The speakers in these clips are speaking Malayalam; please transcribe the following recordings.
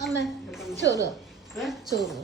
അമ്മ ചോറ് ചോറ്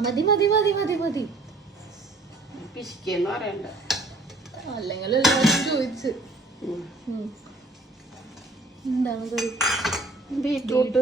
മതി മതി മതി മതി മതി പിശിക്കെന്ന് പറയണ്ട അല്ലെങ്കിൽ എല്ലാവരും ചോദിച്ച് എന്താണ് കറി ബീട്രൂട്ട്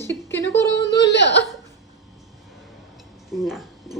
ചിക്കന് കുറവൊന്നുമില്ല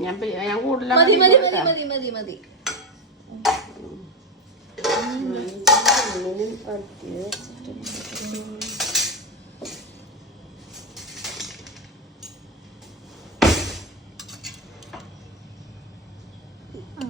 ഞാൻ കൂടുതൽ മതി മതി മതി മതി മതി മതി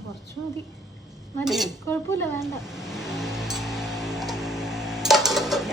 കുറച്ച് മതി മതി കുഴപ്പമില്ല വേണ്ട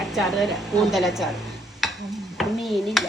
അച്ചാർ തരാം കൂന്തലച്ചാർ മീനില്ല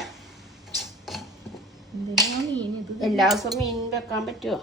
എന്തിനാ മീൻ ഇത് എല്ലാ ദിവസവും മീൻ വെക്കാൻ പറ്റുമോ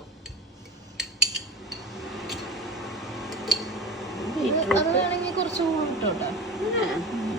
അത് വേണമെങ്കിൽ കുറച്ച് കൂട്ടോട്ടെ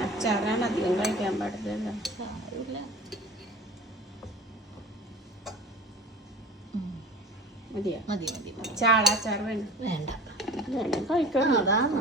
അച്ചാറാണ് അധികം കഴിക്കാൻ പാടില്ലല്ലോ മതിയോ മതി മതി മതി ചാള അച്ചാർ വേണ്ട വേണ്ട കഴിക്കാം അതാണ്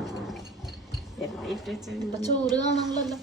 ഇപ്പൊ ചോറ് കാണാമല്ലോ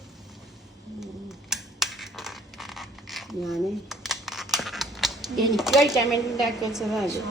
എനിക്ക് കഴിക്കാൻ വേണ്ടി ഉണ്ടാക്കി വെച്ചതാണ്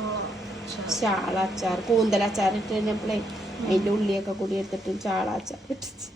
ചാള അച്ചാർ കൂന്തൽ അച്ചാർ ഇട്ട് കഴിഞ്ഞപ്പോഴേ അതിന്റെ ഉള്ളിയൊക്കെ കൂടി എടുത്തിട്ട് ചാള അച്ചാർ ഇട്ടിച്ച്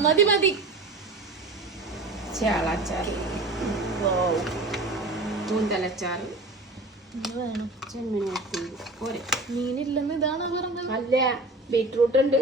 മതി മതി ചാള അച്ചാർ കൂന്തലച്ചാർ വേണം ചെമ്മീൻ പോരെ മീനില്ലെന്ന് ഇതാണ് പറഞ്ഞത് അല്ല ബീട്രൂട്ട് ഉണ്ട്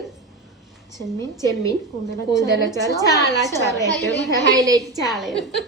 ചെമ്മീൻ ചെമ്മീൻ കൂന്തലച്ചാർ ചാള അച്ചാർ ഏറ്റവും ഹൈലൈറ്റ് ചാളയാണ്